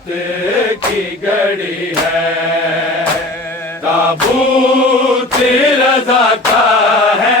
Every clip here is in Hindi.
कयामत की घड़ी है, ताबूत रज़ा का है,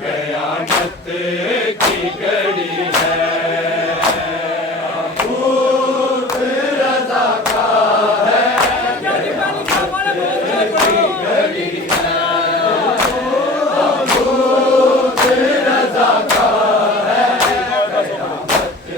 कयामत की घड़ी है, ताबूत रज़ा का है, कयामत की घड़ी है, ताबूत रज़ा का है, कयामत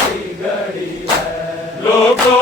की घड़ी है। लोगों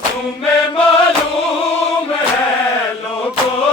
तुम्हें मालूम है, लोगों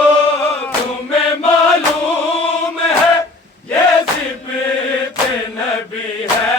तुम्हें मालूम है, ये सिबत नबी है,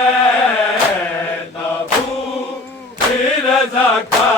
ताबूत रज़ा का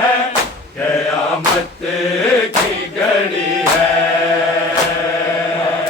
है, कयामत की घड़ी है,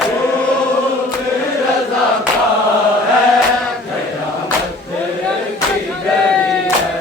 ताबूत रज़ा का है, कयामत की घड़ी है,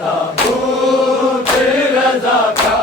ताबूत रज़ा का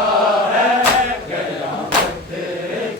है, कयामत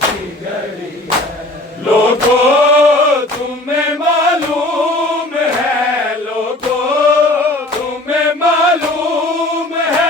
की घड़ी है। लोगों तुम्हें मालूम है, लोगों तुम्हें मालूम है,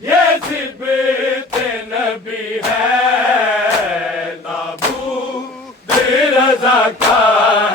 ये सिबत नबी है, ताबूत रज़ा का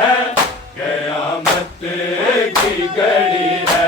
है, कयामत की घड़ी है,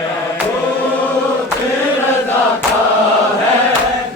ताबूत रज़ा का है,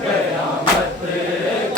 कयामत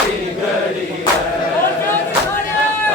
की घड़ी है,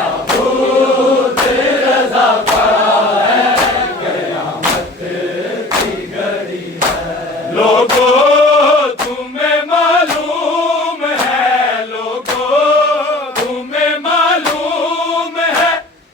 ताबूत रज़ा का है, कयामत की घड़ी है। लोगों तुम्हें मालूम है, लोगों तुम्हें मालूम है,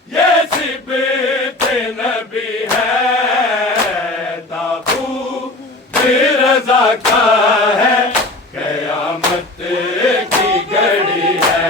ये सिबत नबी है, ताबूत रज़ा का है, कयामत की घड़ी है,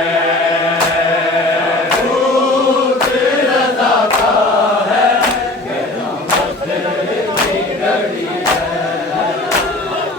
ताबूत रज़ा का है, कयामत की घड़ी है,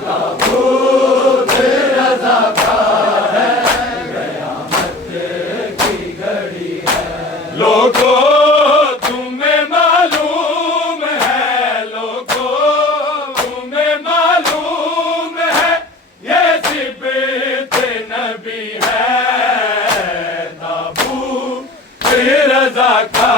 ताबूत रज़ा का है, कयामत की घड़ी है। लोगों तुम्हें मालूम है, लोगों तुम्हें मालूम है, ये सिबत नबी है, ताबूत रज़ा का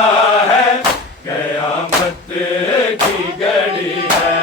है, कयामत की घड़ी है,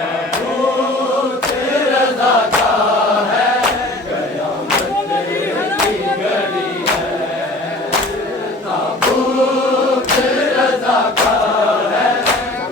ताबूत रज़ा का है, कयामत की घड़ी है, ताबूत रज़ा का है,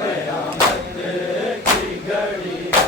कयामत की घड़ी है।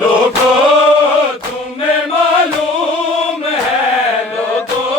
लोगों तुम्हें मालूम है, लोगों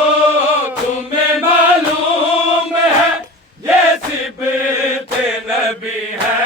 तुम्हें मालूम है, ये सिबत नबी है,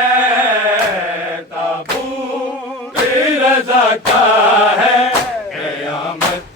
ताबूत रज़ा का है, कयामत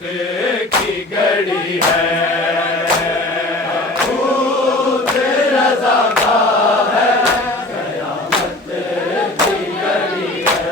की घड़ी है, ताबूत रज़ा का है, कयामत की घड़ी है,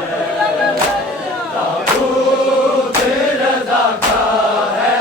ताबूत रज़ा का है,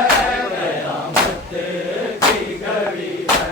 कयामत की घड़ी है।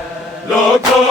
लोगों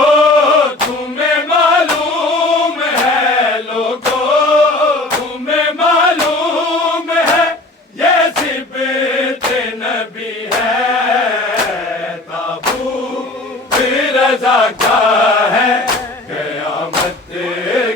तुम्हें मालूम है, लोगों तुम्हें मालूम है, ये सिबत नबी है, ताबूत रज़ा का है, कयामत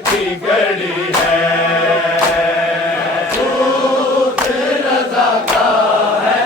की घड़ी है, ताबूत रज़ा का है,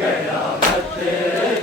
कयामत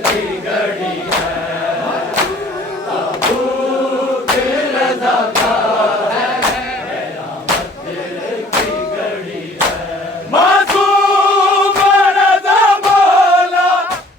की घड़ी है, ताबूत रज़ा का है, कयामत की घड़ी है। मासूम रज़ा मौला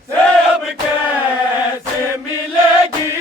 से अब कैसे मिलेगी,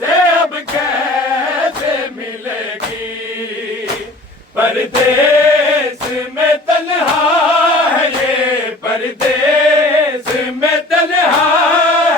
से अब कैसे मिलेगी, परदेस में तन्हा है ये, परदेस में तन्हा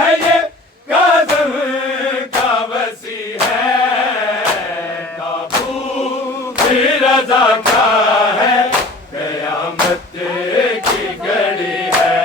है ये, काज़म का वसी है, ताबूत रज़ा का है, कयामत की घड़ी है,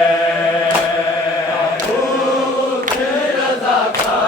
ताबूत रज़ा का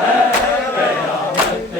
है, कयामत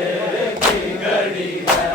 की घड़ी है।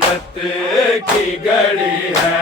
कयामत की घड़ी है।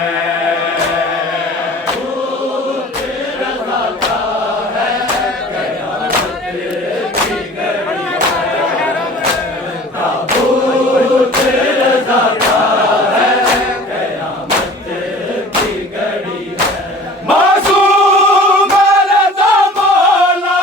मासूम रज़ा मौला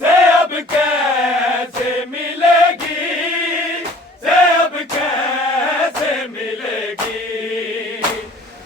से अब कैसे मिलेगी, से अब कैसे मिलेगी।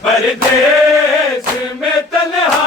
परदेश में तन्हा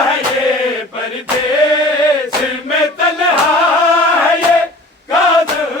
है ये, परदेश में तन्हा है ये, कादर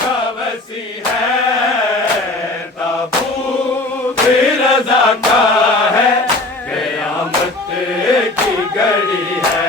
का वसी है, ताबूत रज़ा का है, कयामत की घड़ी है।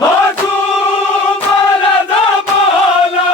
मासूम रज़ा मौला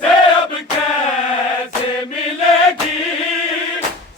से अब कैसे मिलेगी,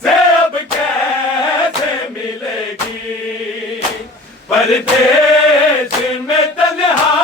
से अब कैसे मिलेगी। परदेश में तन्हा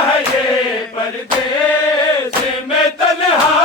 है ये, परदेश में तन्हा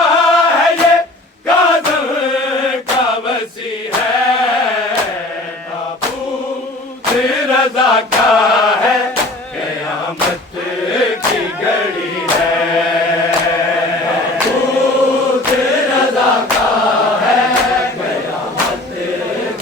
है ये, कादर का वसी है, ताबूत रज़ा का है, कयामत की घड़ी है। ताबूत रज़ा का है, कयामत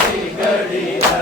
की घड़ी है।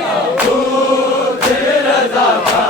ताबूत रज़ा का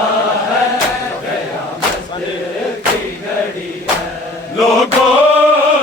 है, कयामत की घड़ी है। लोगों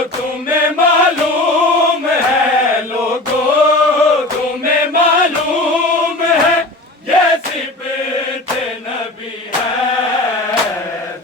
तुम्हें मालूम है, लोगों तुम्हें मालूम है, ये सिफ़त नबी है,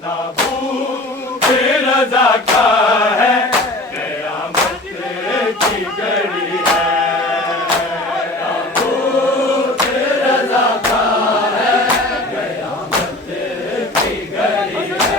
ताबूत रज़ा का है, कयामत की घड़ी है। ताबूत रज़ा का है, कयामत की घड़ी है।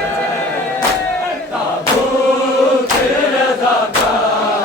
ताबूत रज़ा का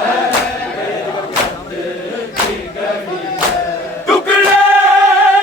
है, कयामत की घड़ी है। टुकड़े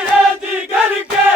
ये जिगर के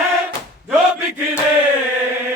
हैं जो बिखरे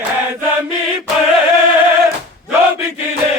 हैं ज़मीं पर, जो बिखरे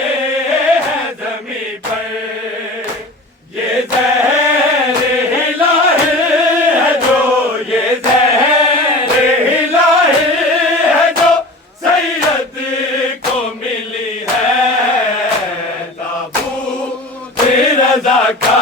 हैं ज़मीं पर। ये ज़हर इलाही है जो, ये ज़हर इलाही है जो सैयद को मिली है, ताबूत रज़ा का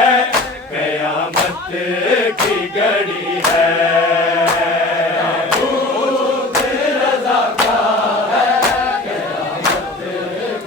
है, कयामत की घड़ी है। ताबूत रज़ा का है, कयामत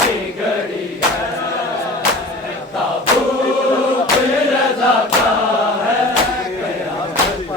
की घड़ी है। ताबूत रज़ा का है, कयामत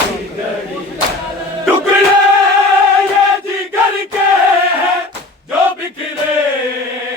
की घड़ी है। टुकड़े ये जिगर के हैं जो बिखरे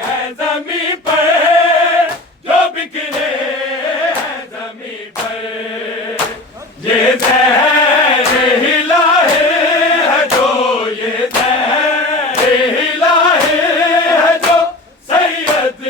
हैं ज़मीं पर, जो बिखरे हैं ज़मीं पर। ये ज़हर इलाही है जो, ये ज़हर इलाही है जो सैयद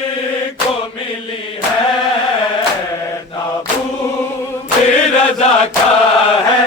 को मिली है, ताबूत रज़ा का है,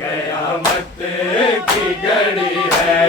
कयामत की घड़ी है।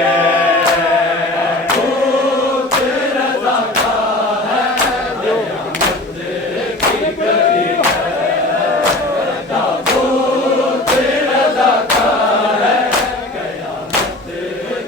ताबूत रज़ा का है, कयामत की घड़ी है। ताबूत रज़ा का है, कयामत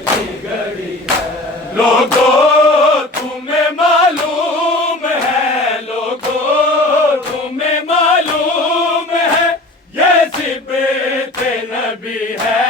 की घड़ी है। लोगों तुम्हें मालूम है, लोगों तुम्हें मालूम है, ये सिफ़त नबी है,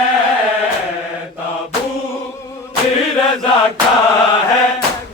ताबूत रज़ा का है,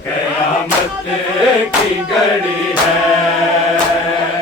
कयामत की घड़ी है।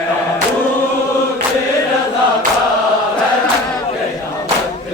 ताबूत रज़ा का है, कयामत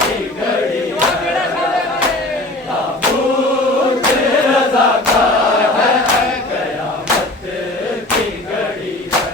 की घड़ी है। ताबूत रज़ा का है, कयामत की घड़ी है।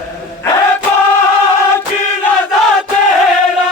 ऐ पाक रज़ा तेरा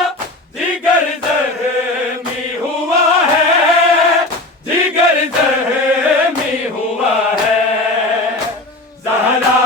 जिगर ज़ख्मी हुआ है, जिगर ज़ख्मी हुआ है। ज़हरा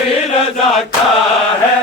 रज़ा का है,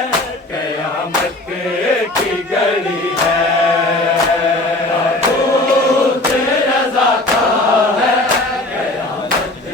क़यामत की घड़ी है। ताबूत रज़ा का है, क़यामत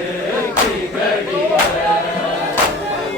की घड़ी है।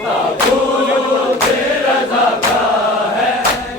ताबूत रज़ा का है,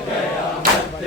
क़यामत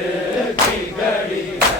की घड़ी है।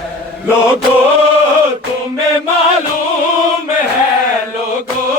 लोगों तुम्हें मालूम है, लोगों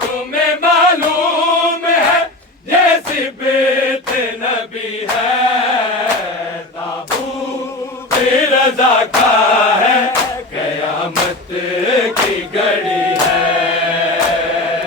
तुम्हें मालूम है, ये सिबत नबी है। ताबूत रज़ा का है, क़यामत की घड़ी है।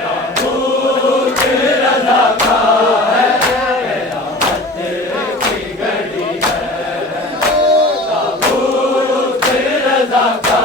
ताबूत रज़ा का है, क़यामत की घड़ी है। ताबूत रज़ा का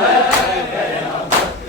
है, क़यामत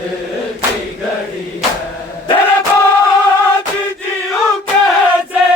की घड़ी है। तेरे बाद जियो कैसे,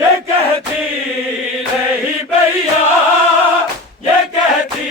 ये कहती रही भैया, ये कहती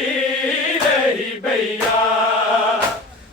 रही भैया।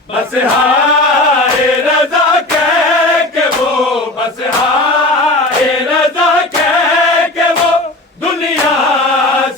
बस हाय रज़ा कह के वो, बस हाय रज़ा कह के वो दुनिया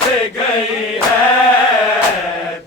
से गई है।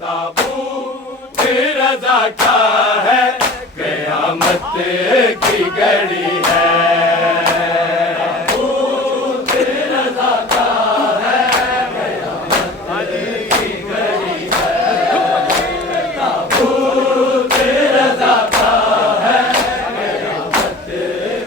ताबूत रज़ा का है, क़यामत की घड़ी है। ताबूत रज़ा का है, क़यामत की घड़ी है। ताबूत रज़ा का है, क़यामत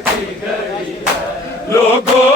की घड़ी है। लोगों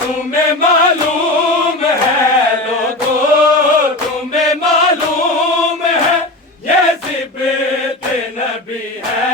तुम्हें मालूम है, लोगों तुम्हें मालूम है, ये सिबत नबी है।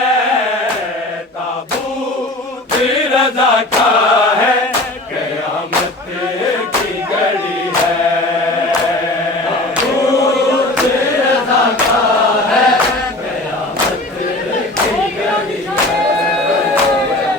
ताबूत रज़ा का है, क़यामत की घड़ी है। ताबूत रज़ा का है, क़यामत की घड़ी है।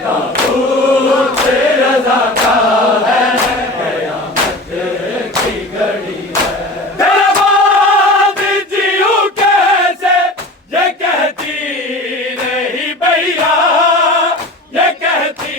ताबूत रज़ा का है, क़यामत की घड़ी है। तेरे बाद जियो कैसे, ये कहती रही भैया, ये कहती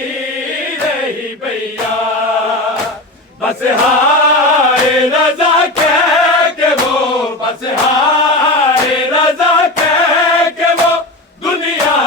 रही भैया। बस हाय रज़ा कह के वो, बस हाय रज़ा कह के वो दुनिया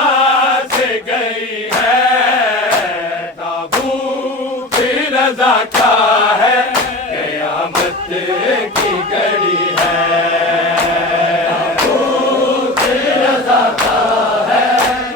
से गई है। ताबूत रज़ा का है, क़यामत की घड़ी है। ताबूत रज़ा का है,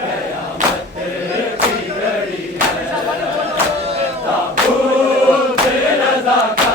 क़यामत की घड़ी है। ताबूत रज़ा का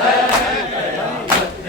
है, क़यामत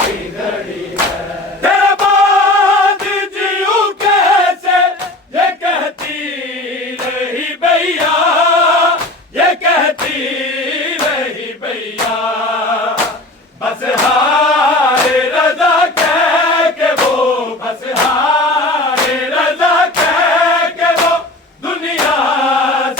की घड़ी है। तेरे बाद जियो कैसे, ये कहती रही भैया, ये कहती रही भैया। बस हाय रज़ा कह के वो, बस हाय रज़ा कह के वो दुनिया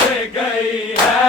से गई है।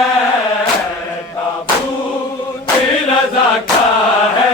ताबूत रज़ा का है,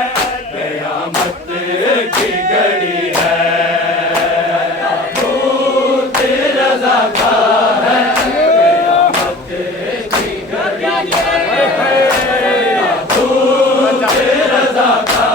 क़यामत की घड़ी है। ताबूत रज़ा का है, क़यामत की घड़ी है। ताबूत रज़ा का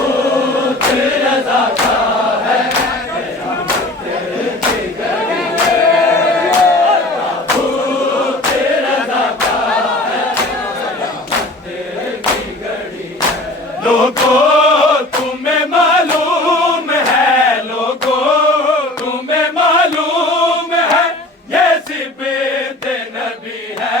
लोगों तुम्हें मालूम है, लोगों तुम्हें मालूम है, ये सिबत नबी है,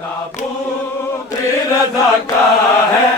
ताबूत रज़ा का है,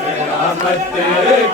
क़यामत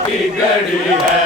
की घड़ी है।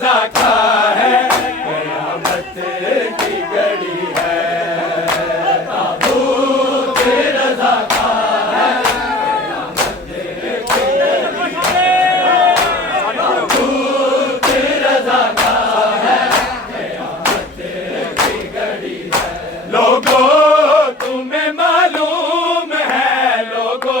लोगों तुम्हें मालूम है, लोगों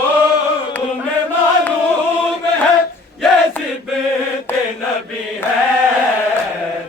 तुम्हें मालूम है, ये सिबत नबी है,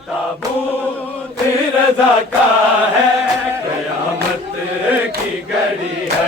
ताबूत रज़ा का है, क़यामत की घड़ी है।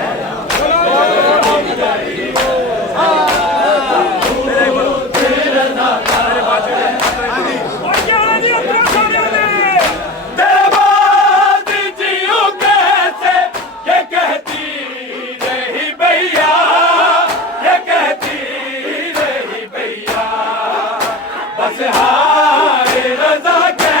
बस हाय रज़ा कह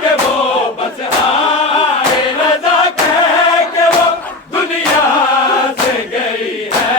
के वो, बस हाय रज़ा कह के वो दुनिया से गई है,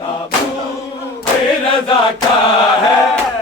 ताबूत रज़ा का है,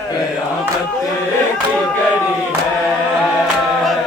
क़यामत की घड़ी है,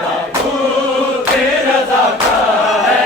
ताबूत रज़ा का है,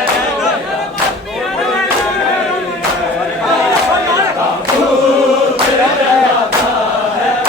ताबूत रज़ा का है।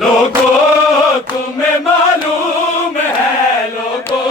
लोगों तुम्हें मालूम है, लोगों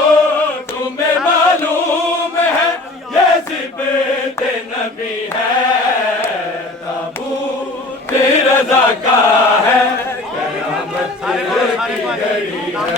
तुम्हें मालूम है, ये सिबत नबी है, ताबूत रज़ा का है, क़यामत की घड़ी है।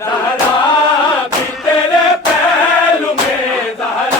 ज़हरा भी तेरे पहलू में, ज़हरा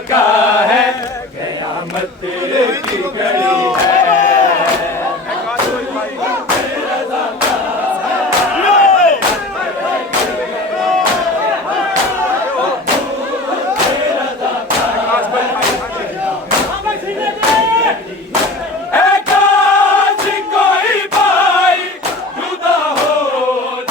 का है, क़यामत की घड़ी है।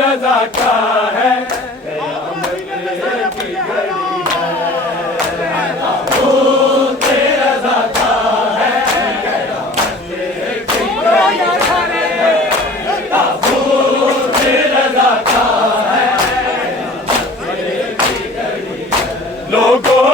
रज़ा का है, क़यामत की घड़ी है। ताबूत रज़ा का है, क़यामत की घड़ी है। ताबूत रज़ा का है, क़यामत की घड़ी है। लोगों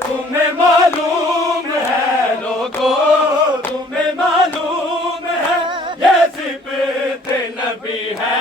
तुम्हें मालूम है, लोगों तुम्हें मालूम है, ये सिफ़त नबी है।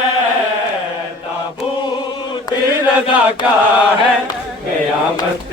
रज़ा का है, क़यामत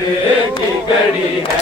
की घड़ी है।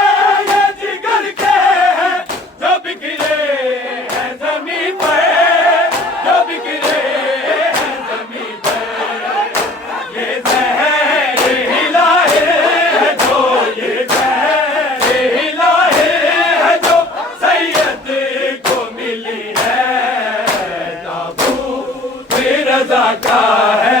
रज़ा का है,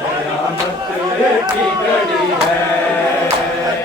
क़यामत की घड़ी है।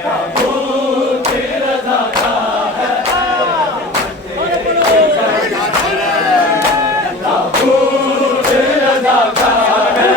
ताबूत रज़ा का है, ताबूत रज़ा का है।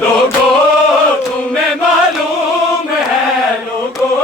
लोगों तुम्हें मालूम है, लोगों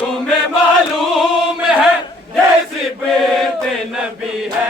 तुम्हें मालूम है, ये सिफ़त नबी है।